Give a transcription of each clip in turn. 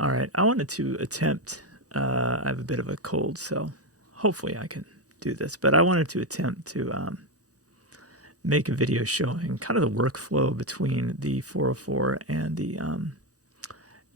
All right, I wanted to attempt, I have a bit of a cold, so hopefully I can do this, but I wanted to attempt to make a video showing kind of the workflow between the 404 and the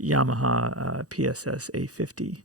Yamaha PSS-A50,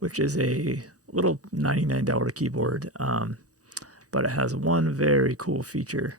which is a little $99 keyboard, but it has one very cool feature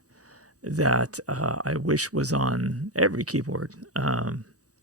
that I wish was on every keyboard,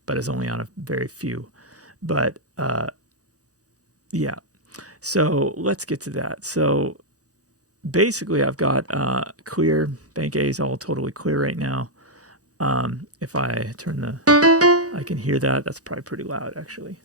but is only on a very few. But yeah, so let's get to that. So basically I've got clear, bank A is all totally clear right now. If I turn the, I can hear that. That's probably pretty loud actually.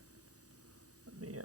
Let me,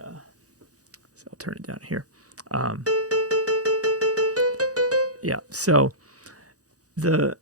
so I'll turn it down here. Yeah, so the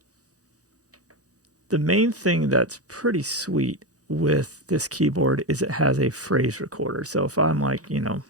main thing that's pretty sweet with this keyboard is it has a phrase recorder. So if I'm like, you know,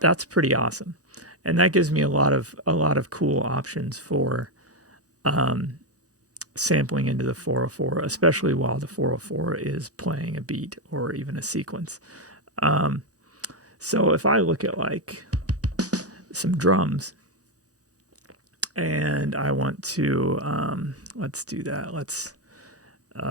that's pretty awesome, and that gives me a lot of cool options for sampling into the 404, especially while the 404 is playing a beat or even a sequence. So if I look at like some drums and I want to, let's do that. Let's take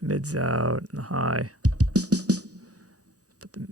the mids out and the high, put the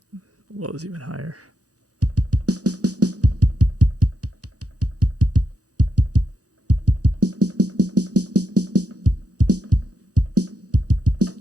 lows even higher.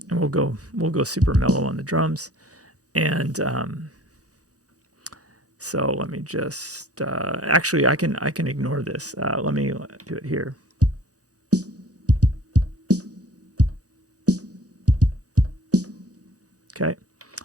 And we'll go super mellow on the drums. And so let me just actually I can ignore this. Let me do it here. Okay,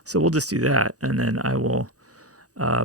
so we'll just do that, and then I will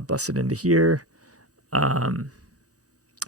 bust it into here.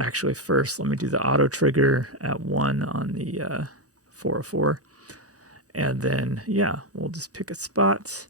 Actually, first let me do the auto trigger at 1 on the 404, and then yeah, we'll just pick a spot.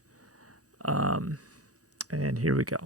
And here we go.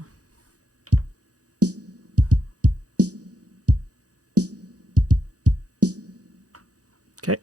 Okay.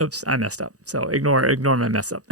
Oops, I messed up. So ignore my mess up.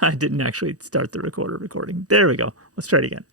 I didn't actually start the recorder recording. There we go. Let's try it again.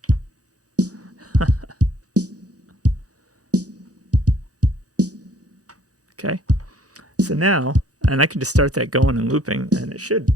Okay. So now, and I can just start that going and looping, and it should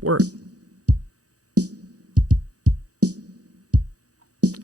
work.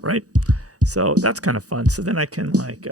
Right? So that's kind of fun. So then I can like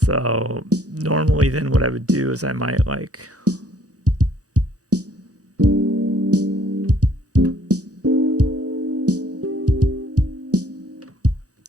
so normally then what I would do is I might like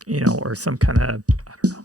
you know, or some kind of, I don't know.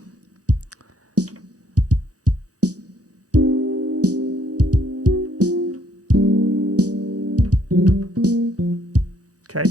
Okay,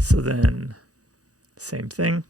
so then same thing.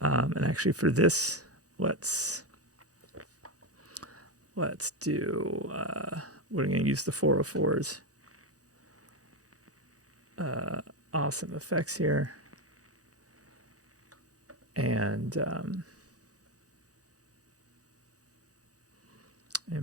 And actually for this, let's do, we're going to use the 404's awesome effects here. And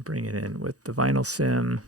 bring it in with the vinyl sim.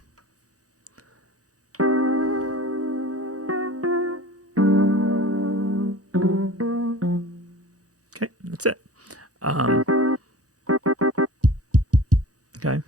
Okay, that's it. Okay.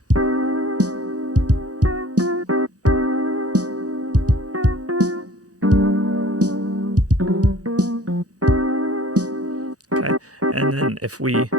Okay, and then if we,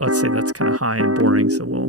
let's say that's kind of high and boring, so we'll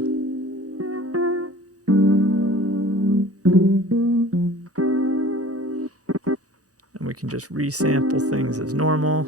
and we can just resample things as normal.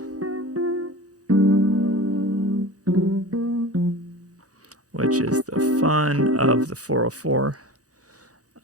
Which is the fun of the 404.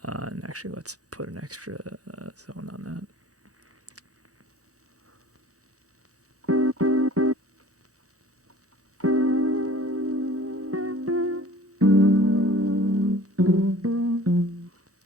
And actually, let's put an extra zone on that.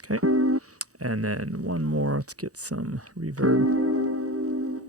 Okay. And then one more Let's get some reverb.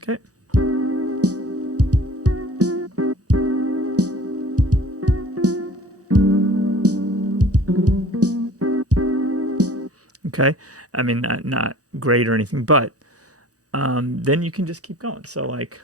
Okay. Okay. I mean, not great or anything, but then you can just keep going. So like,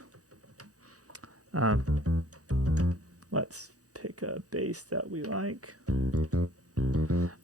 let's pick a bass that we like.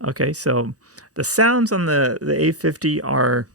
Okay, so the sounds on the A50 are,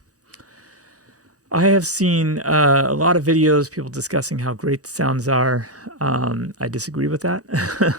I have seen a lot of videos, people discussing how great the sounds are. I disagree with that.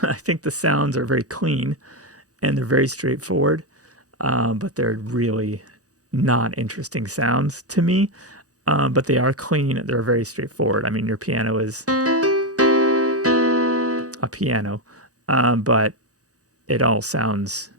I think the sounds are very clean and they're very straightforward, but they're really not interesting sounds to me. But they are clean. They're very straightforward. I mean, your piano is a piano, but it all sounds,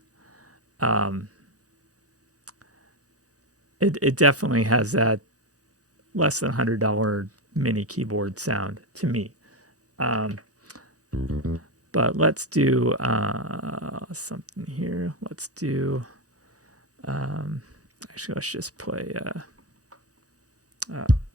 it definitely has that less than $100 mini keyboard sound to me. But let's do something here. Let's do, actually, let's just play,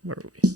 where are we?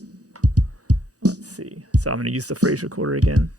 Let's see. So I'm going to use the phrase recorder again.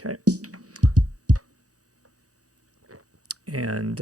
Okay. And,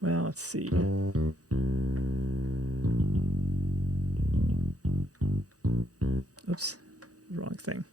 well, let's see. Oops, wrong thing.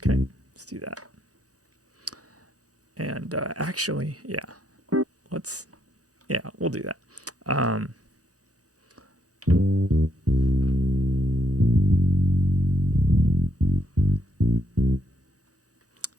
Okay, let's do that. And actually, yeah, we'll do that.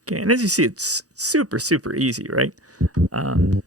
Okay, and as you see, it's super, super easy, right?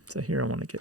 So here I want to get...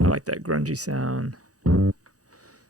I like that grungy sound.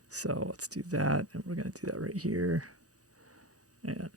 So let's do that, and we're going to do that right here. And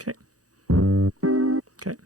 okay. Okay.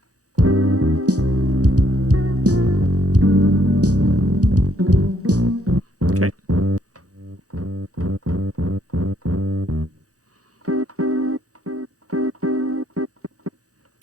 Okay.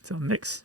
So mix.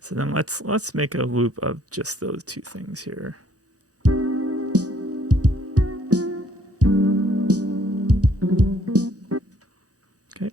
So then let's make a loop of just those two things here. Okay.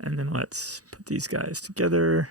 And then let's put these guys together.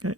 Okay.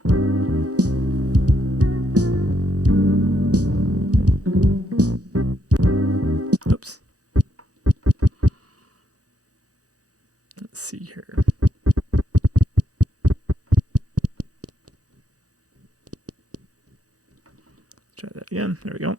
Oops. Let's see here. Try that again. There we go.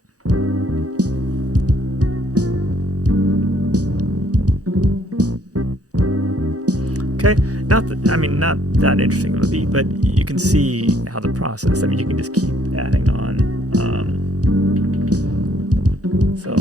Okay, not that interesting of a beat, but you can see how the process, I mean, you can just keep adding on. So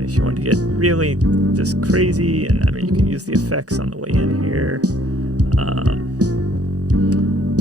if you want to get really just crazy, and I mean, you can use the effects on the way in here.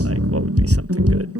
Like, what would be something good?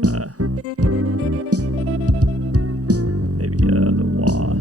Maybe the wah.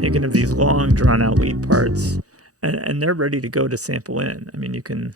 Thinking of these long, drawn-out lead parts, and and they're ready to go to sample in. I mean, you can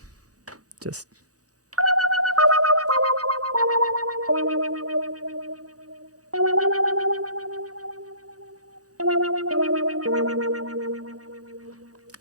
just...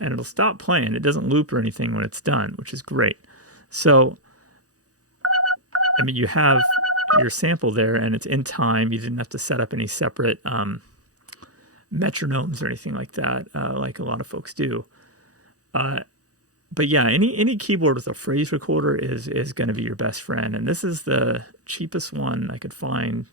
and it'll stop playing. It doesn't loop or anything when it's done, which is great. So, I mean, you have your sample there, and it's in time. You didn't have to set up any separate metronomes or anything like that, like a lot of folks do. But yeah, any keyboard with a phrase recorder is going to be your best friend, and this is the cheapest one I could find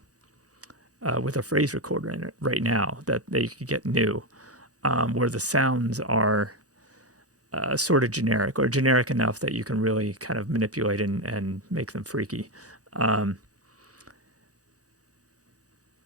with a phrase recorder in it right now that you could get new, where the sounds are sort of generic, or generic enough that you can really kind of manipulate and make them freaky.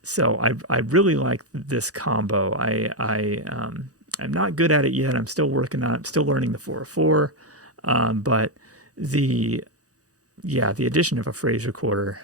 So I really like this combo. I'm not good at it yet. I'm still working on it. I'm still learning the 404. But the addition of a phrase recorder,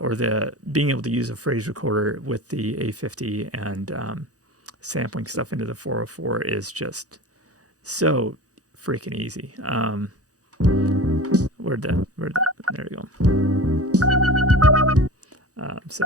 or the being able to use a phrase recorder with the A50 and sampling stuff into the 404 is just so freaking easy. There we go. So.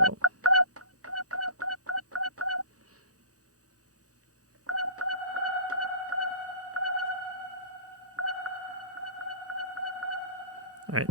All right.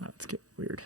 Let's get weird.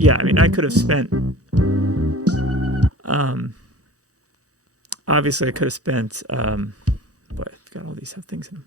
Yeah, I mean, I could have spent, obviously I could have spent, but I've got all these things in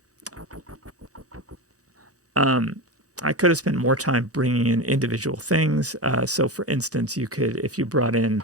them. I could have spent more time bringing in individual things. So for instance, you could, if you brought in,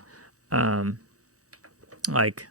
like,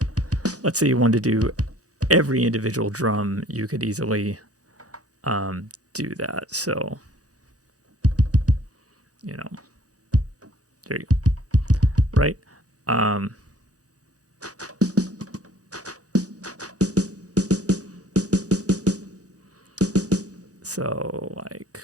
let's say you wanted to do every individual drum, you could easily do that. So, you know, there you go. Right? So, like,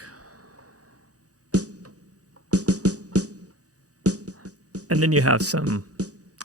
and then you have some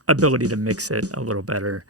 ability to mix it a little better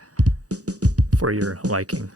for your liking.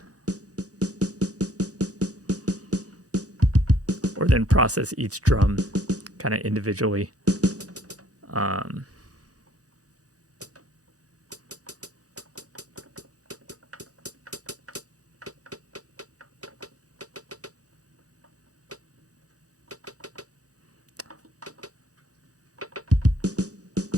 Or then process each drum kind of individually.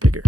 Bigger.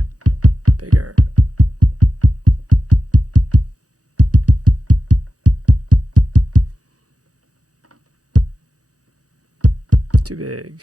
Too big.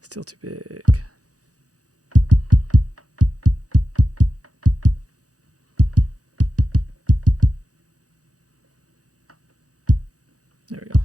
Still too big. There we go.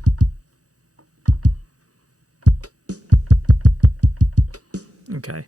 Okay.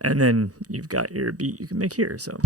And then you've got your beat you can make here. So,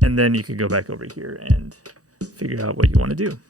and then you can go back over here and figure out what you want to do.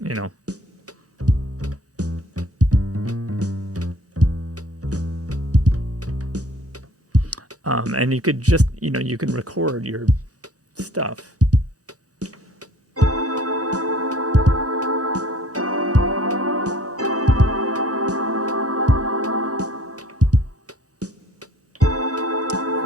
You know. And you could just, you can record your stuff.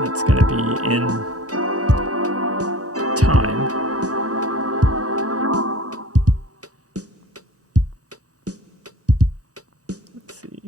It's going to be in time. Let's see.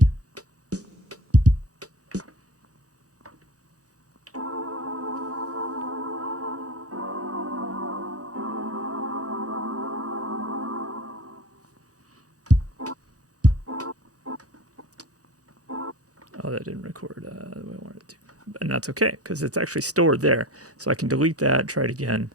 Oh, that didn't record the way I wanted it to. And that's okay, because it's actually stored there. So I can delete that, try it again.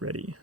Ready.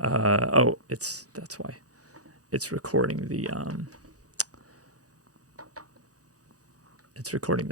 Oh, that's why. It's recording the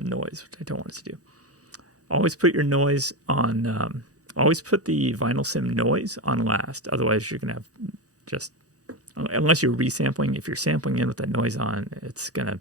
noise, which I don't want it to do. Always put your noise on, always put the vinyl sim noise on last. Otherwise you're going to have just, unless you're resampling, if you're sampling in with that noise on, it's gonna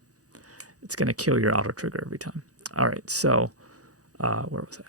kill your auto trigger every time. All right, so where was I?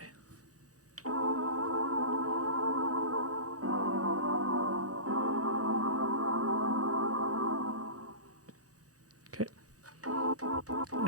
Okay,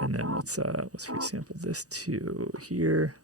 and then let's resample this to here.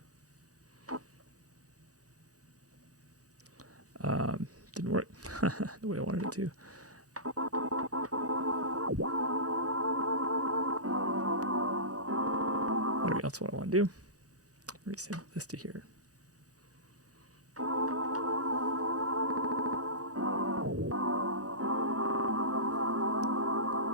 Didn't work the way I wanted it to. That's what I want to do. Resample this to here.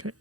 Okay.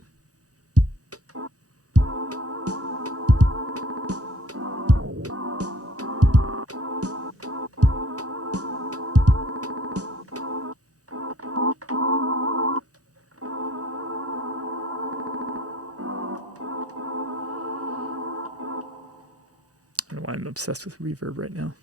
I don't know why I'm obsessed with reverb right now.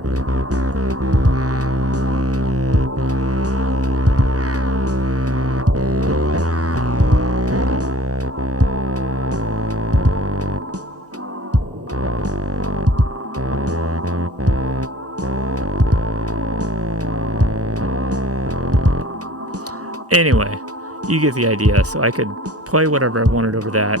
Anyway, you get the idea. So I could play whatever I wanted over that,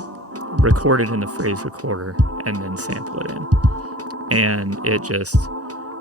record it in the phrase recorder, and then sample it in. And it just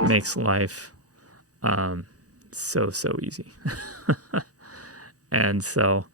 makes life so easy. And so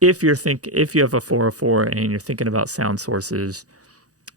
if you have a 404 and you're thinking about sound sources,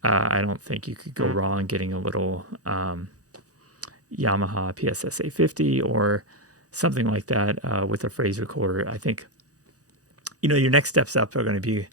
I don't think you could go wrong getting a little Yamaha PSS-A50 or something like that with a phrase recorder. I think, your next steps up are going to be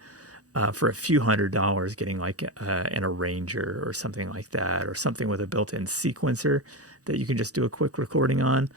for a few $100 getting like an arranger or something like that, or something with a built-in sequencer that you can just do a quick recording on.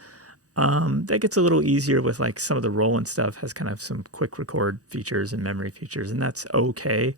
That gets a little easier with like some of the Roland stuff has kind of some quick record features and memory features, and that's okay.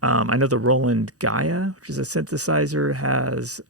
I know the Roland Gaia, which is a synthesizer, has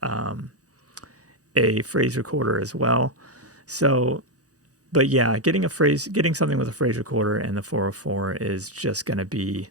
a phrase recorder as well. So, but yeah, getting something with a phrase recorder and the 404 is just going to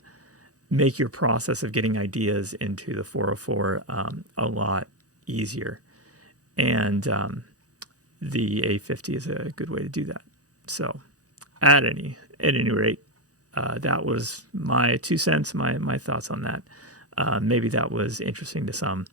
make your process of getting ideas into the 404 a lot easier. And the A50 is a good way to do that. So at any rate, that was my 2 cents, my thoughts on that. Maybe that was interesting to some.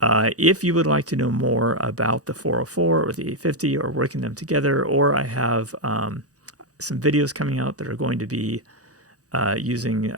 If you would like to know more about the 404 or the 850 or working them together, or I have some videos coming out that are going to be using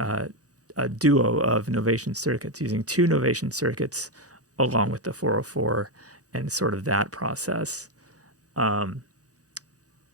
a duo of Novation circuits, using 2 Novation circuits along with the 404 and sort of that process,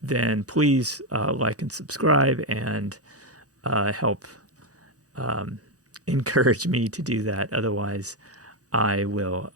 then please like and subscribe and help encourage me to do that. Otherwise, I will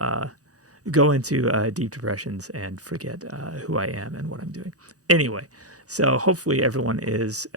go into deep depressions and forget who I am and what I'm doing. Anyway, so hopefully everyone is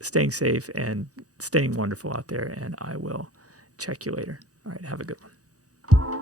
staying safe and staying wonderful out there, and I will check you later. All right, have a good one.